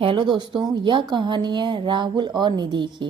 Hello दोस्तों, यह कहानी है राहुल और निधि की।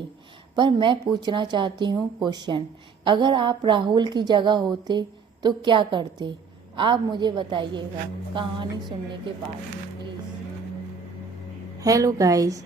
पर मैं पूछना चाहती हूँ क्वेश्चन, अगर आप राहुल की जगह होते तो क्या करते? आप मुझे बताइएगा कहानी सुनने के बाद प्लीज़। हेलो गाइस,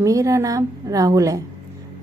मेरा नाम राहुल है।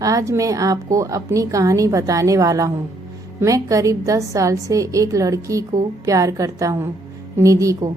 आज मैं आपको अपनी कहानी बताने वाला हूँ। मैं करीब 10 साल से एक लड़की को प्यार करता हूँ, निधि को।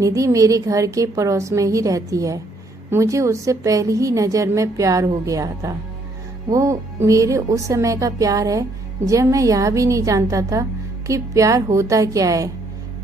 निधि मेरे घर के पड़ोस में ही रहती है। मुझे उससे पहली ही नज़र में प्यार हो गया था। वो मेरे उस समय का प्यार है जब मैं यह भी नहीं जानता था कि प्यार होता क्या है।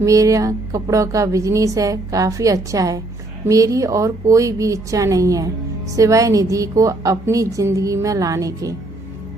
मेरा कपड़ों का बिजनेस है, काफ़ी अच्छा है। मेरी और कोई भी इच्छा नहीं है सिवाय निधि को अपनी जिंदगी में लाने के।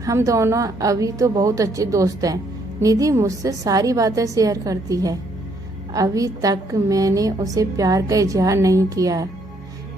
हम दोनों अभी तो बहुत अच्छे दोस्त हैं। निधि मुझसे सारी बातें शेयर करती है। अभी तक मैंने उसे प्यार का इजहार नहीं किया।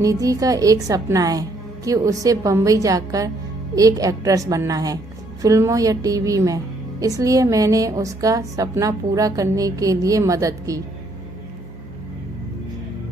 निधि का एक सपना है कि उसे बम्बई जाकर एक एक्ट्रेस बनना है, फिल्मों या टीवी में। इसलिए मैंने उसका सपना पूरा करने के लिए मदद की।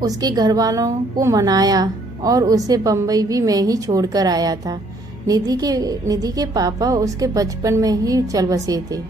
उसके घर वालों को मनाया और उसे बम्बई भी मैं ही छोड़कर आया था। निधि के पापा उसके बचपन में ही चल बसे थे।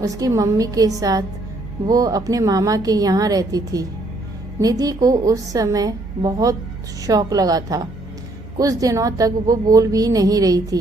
उसकी मम्मी के साथ वो अपने मामा के यहाँ रहती थी। निधि को उस समय बहुत शौक लगा था। कुछ दिनों तक वो बोल भी नहीं रही थी,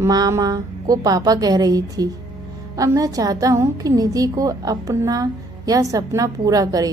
मामा को पापा कह रही थी। अब मैं चाहता हूँ कि निधि को अपना यह सपना पूरा करे,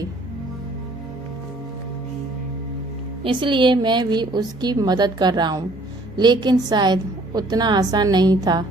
इसलिए मैं भी उसकी मदद कर रहा हूँ। लेकिन शायद उतना आसान नहीं था।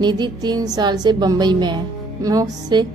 निधि 3 साल से बम्बई में है। मैं उससे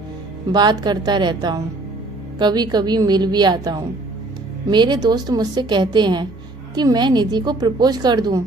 बात करता रहता हूँ, कभी कभी मिल भी आता हूँ। मेरे दोस्त मुझसे कहते हैं कि मैं निधि को प्रपोज कर दूँ।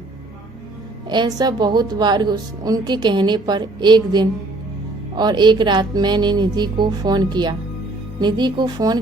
ऐसा बहुत बार उनके कहने पर एक दिन और एक रात मैंने निधि को फ़ोन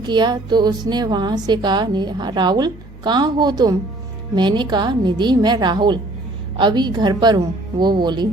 किया तो उसने वहाँ से कहा, राहुल कहाँ हो तुम? मैंने कहा, निधि मैं राहुल अभी घर पर हूँ। वो बोली,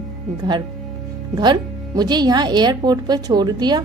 घर? मुझे यहाँ एयरपोर्ट पर छोड़ दिया?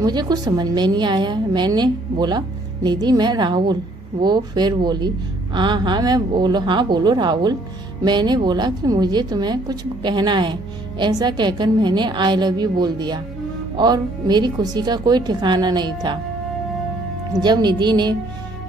मुझे कुछ समझ में नहीं आया। मैंने बोला, निधि मैं राहुल। वो फिर बोली, हाँ बोलो राहुल। मैंने बोला कि मुझे तुम्हें कुछ कहना है। ऐसा कहकर मैंने आई लव यू बोल दिया और मेरी खुशी का कोई ठिकाना नहीं था। जब निधि ने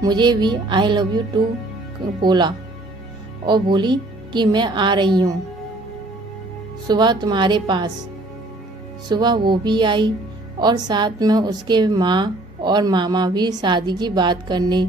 मुझे भी आई लव यू टू बोला और बोली कि मैं आ रही हूँ सुबह तुम्हारे पास। सुबह वो भी आई और साथ में उसके माँ और मामा भी शादी की बात करने।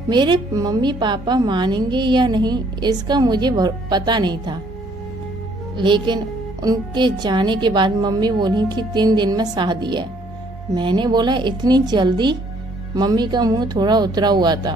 मेरे मम्मी पापा मानेंगे या नहीं इसका मुझे पता नहीं था, लेकिन उनके जाने के बाद मम्मी बोली कि 3 दिन में शादी है। मैंने बोला, इतनी जल्दी? मम्मी का मुंह थोड़ा उतरा हुआ था।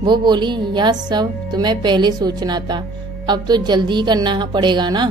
वो बोली, यह सब तुम्हें पहले सोचना था, अब तो जल्दी करना पड़ेगा ना।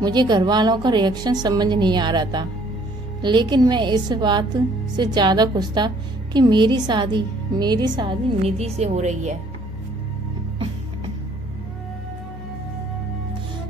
मुझे घर वालों का रिएक्शन समझ नहीं आ रहा था, लेकिन मैं इस बात से ज्यादा खुश था कि मेरी शादी निधि से हो रही है।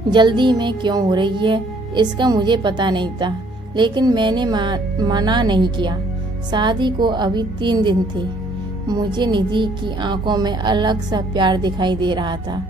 जल्दी में क्यों हो रही है इसका मुझे पता नहीं था, लेकिन मैंने मना नहीं किया। शादी को अभी 3 दिन थे। मुझे निधि की आंखों में अलग सा प्यार दिखाई दे रहा था।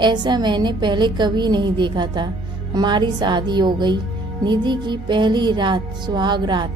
ऐसा मैंने पहले कभी नहीं देखा था। हमारी शादी हो गई। निधि की पहली रात सुहाग रात,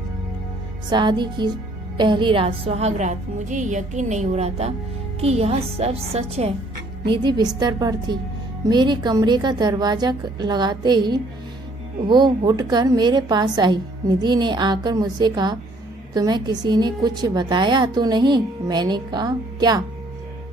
शादी की पहली रात सुहाग रात। मुझे यकीन नहीं हो रहा था कि यह सब सच है। निधि बिस्तर पर थी। मेरे कमरे का दरवाजा लगाते ही वो उठकर मेरे पास आई। निधि ने आकर मुझसे कहा, तुम्हें किसी ने कुछ बताया तो नहीं? मैंने कहा, क्या?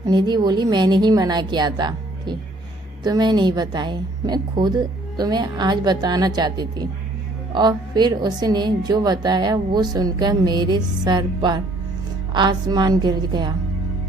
निधि बोली, मैंने ही मना किया था कि तुम्हें नहीं बताए। मैं खुद तुम्हें आज बताना चाहती थी। और फिर उसने जो बताया वो सुनकर मेरे सर पर आसमान गिर गया।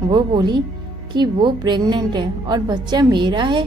वो बोली कि वो प्रेग्नेंट है और बच्चा मेरा है।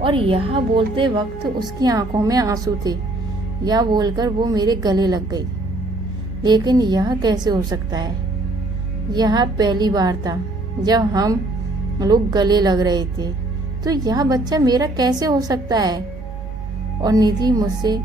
और यह बोलते वक्त उसकी आंखों में आंसू थे। यह बोलकर वो मेरे गले लग गई। लेकिन यह कैसे हो सकता है? यह पहली बार था जब हम लोग गले लग रहे थे, तो यह बच्चा मेरा कैसे हो सकता है? और निधि मुझसे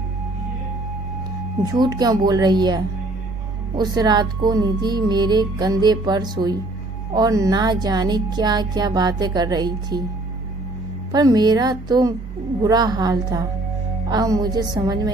झूठ क्यों बोल रही है? उस रात को निधि मेरे कंधे पर सोई और ना जाने क्या क्या बातें कर रही थी। पर मेरा तो बुरा हाल था। अब मुझे समझ में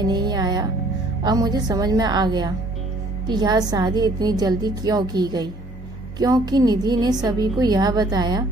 आ गया कि यह शादी इतनी जल्दी क्यों की गई, क्योंकि निधि ने सभी को यह बताया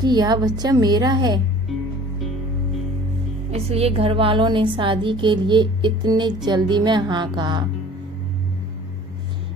कि यह बच्चा मेरा है। इसलिए घर वालों ने शादी के लिए इतने जल्दी में हाँ कहा।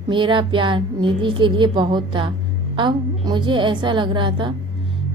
मेरा प्यार निधि के लिए बहुत था। अब मुझे ऐसा लग रहा था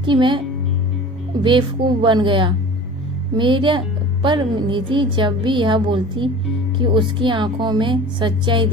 कि मैं बेवकूफ बन गया। पर निधि जब भी यह बोलती कि उसकी आंखों में सच्चाई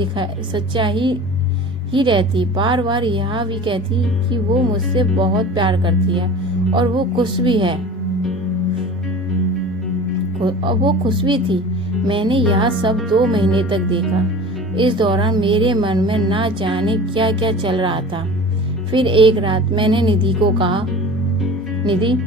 ही रहती, बार बार यह भी कहती कि वो मुझसे बहुत प्यार करती है और वो खुश भी है। वो खुश भी थी। मैंने यह सब 2 महीने तक देखा। इस दौरान मेरे मन में ना जाने क्या क्या चल रहा था। फिर एक रात मैंने निधि को कहा, निधि,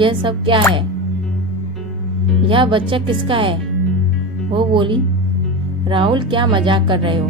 यह सब क्या है? यह बच्चा किसका है? वो बोली, राहुल, क्या मजाक कर रहे हो?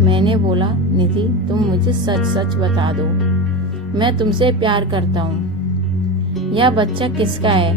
मैंने बोला, निधि, तुम मुझे सच सच बता दो, मैं तुमसे प्यार करता हूँ। यह बच्चा किसका है?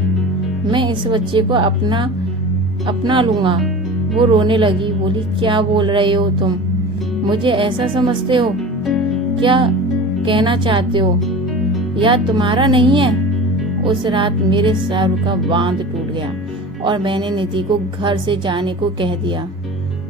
मैं इस बच्चे को अपना लूंगा। वो रोने लगी, बोली, क्या बोल रहे हो तुम? मुझे ऐसा समझते हो? क्या कहना चाहते हो? यह तुम्हारा नहीं है? उस रात मेरे सर का बांध टूट गया और मैंने निधि को घर से जाने को कह दिया।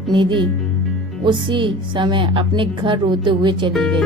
निधि उसी समय अपने घर रोते हुए चली गई।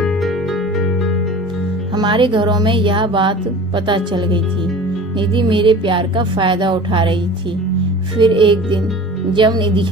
हमारे घरों में यह बात पता चल गई थी। निधि मेरे प्यार का फायदा उठा रही थी। फिर एक दिन जब निधि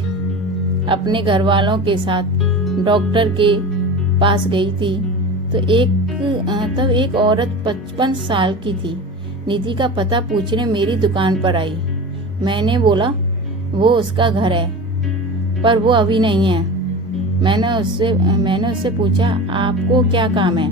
अपने घर वालों के साथ डॉक्टर के पास गई थी तो तब एक औरत 55 साल की थी निधि का पता पूछने मेरी दुकान पर आई। मैंने बोला, वो उसका घर है, पर वो अभी नहीं है। मैंने उससे पूछा, आपको क्या काम है?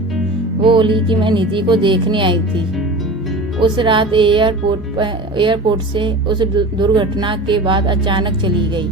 वो बोली कि मैं निधि को देखने आई थी। उस रात एयरपोर्ट से उस दुर्घटना के बाद अचानक चली गई।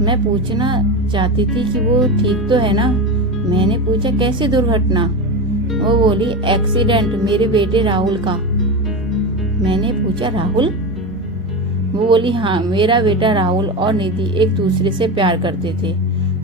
मैं पूछना चाहती थी कि वो ठीक तो है ना। मैंने पूछा, कैसी दुर्घटना? वो बोली, एक्सीडेंट, मेरे बेटे राहुल का। मैंने पूछा, राहुल? वो बोली, हाँ, मेरा बेटा राहुल और निधि एक दूसरे से प्यार करते थे।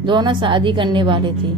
दोनों शादी करने वाले थे।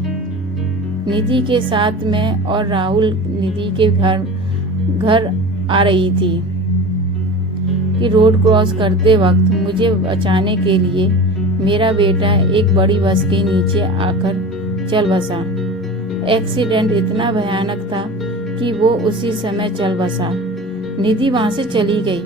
निधि के साथ मैं और राहुल निधि के घर आ रही थी कि रोड क्रॉस करते वक्त मुझे बचाने के लिए मेरा बेटा एक बड़ी बस के नीचे आकर चल बसा। एक्सीडेंट इतना भयानक था कि वो उसी समय चल बसा। निधि वहां से चली गई।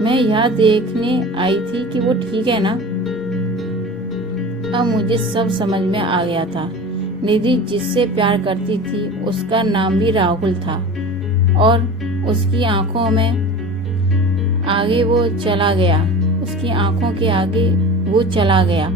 मैं यह देखने आई थी कि वो ठीक है ना। अब मुझे सब समझ में आ गया था। निधि जिससे प्यार करती थी उसका नाम भी राहुल था और उसकी आंखों में आगे वो चला गया। उसकी आंखों के आगे वो चला गया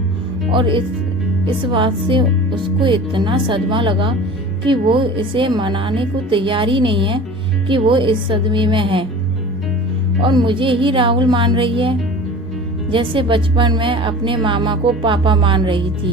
और इस बात से उसको इतना सदमा लगा कि वो इसे मनाने को तैयार ही नहीं है कि वो इस सदमे में है और मुझे ही राहुल मान रही है, जैसे बचपन में अपने मामा को पापा मान रही थी।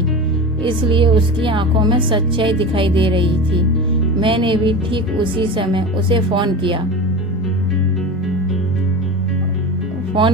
इसलिए उसकी आंखों में सच्चाई दिखाई दे रही थी। मैंने भी ठीक उसी समय उसे फोन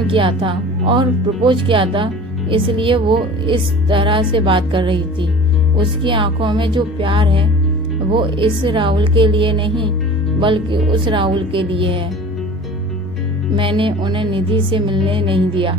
किया था और प्रपोज किया था। इसलिए वो इस तरह से बात कर रही थी। उसकी आंखों में जो प्यार है वो इस राहुल के लिए नहीं बल्कि उस राहुल के लिए है। मैंने उन्हें निधि से मिलने नहीं दिया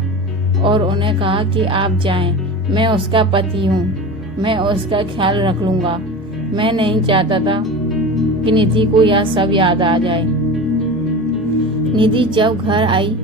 और उन्हें कहा कि आप जाएं, मैं उसका पति हूँ, मैं उसका ख्याल रख लूंगा। मैं नहीं चाहता था कि निधि को यह सब याद आ जाए। निधि जब घर आई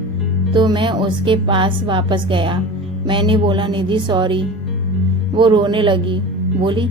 तो मैं उसके पास वापस गया। मैंने बोला, निधि सॉरी। वो रोने लगी, बोली,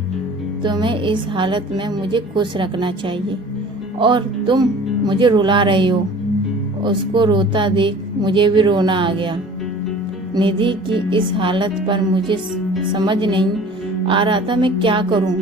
तुम्हें इस हालत में मुझे खुश रखना चाहिए और तुम मुझे रुला रहे हो। उसको रोता देख मुझे भी रोना आ गया। निधि की इस हालत पर मुझे समझ नहीं आ रहा था मैं क्या करूं।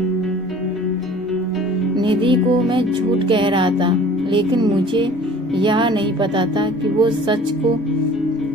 निधि को मैं झूठ कह रहा था, लेकिन मुझे यह नहीं पता था कि वो सच को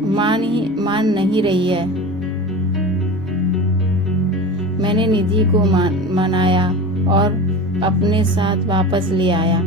मान नहीं रही है। मैंने निधि को मनाया और अपने साथ वापस ले आया।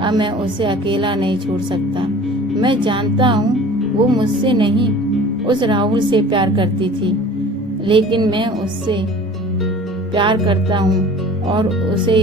अब मैं उसे अकेला नहीं छोड़ सकता। मैं जानता हूँ वो मुझसे नहीं, उस राहुल से प्यार करती थी, लेकिन मैं उससे प्यार करता हूँ और उसे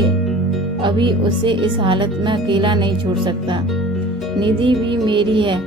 इस हालत में अकेला नहीं छोड़ सकता। निधि भी मेरी है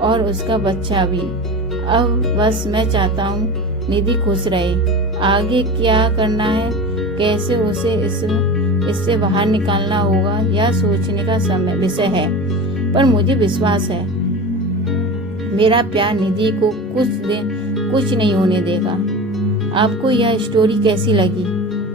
और उसका बच्चा भी। अब बस मैं चाहता हूँ निधि खुश रहे। आगे क्या करना है, कैसे उसे इससे बाहर निकालना होगा, यह सोचने का विषय है, पर मुझे विश्वास है मेरा प्यार निधि को कुछ नहीं होने देगा। आपको यह स्टोरी कैसी लगी?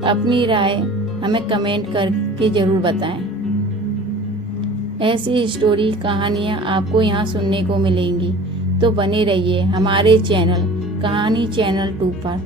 अपनी राय हमें कमेंट करके जरूर बताएं। ऐसी स्टोरी कहानियाँ आपको यहाँ सुनने को मिलेंगी, तो बने रहिए हमारे चैनल कहानी चैनल 2 पर।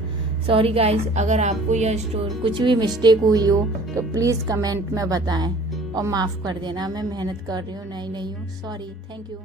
सॉरी गाइस, अगर आपको यह स्टोरी कुछ भी मिस्टेक हुई हो तो प्लीज़ कमेंट में बताएं और माफ़ कर देना। मैं मेहनत कर रही हूँ, नहीं हूँ। Sorry, thank you.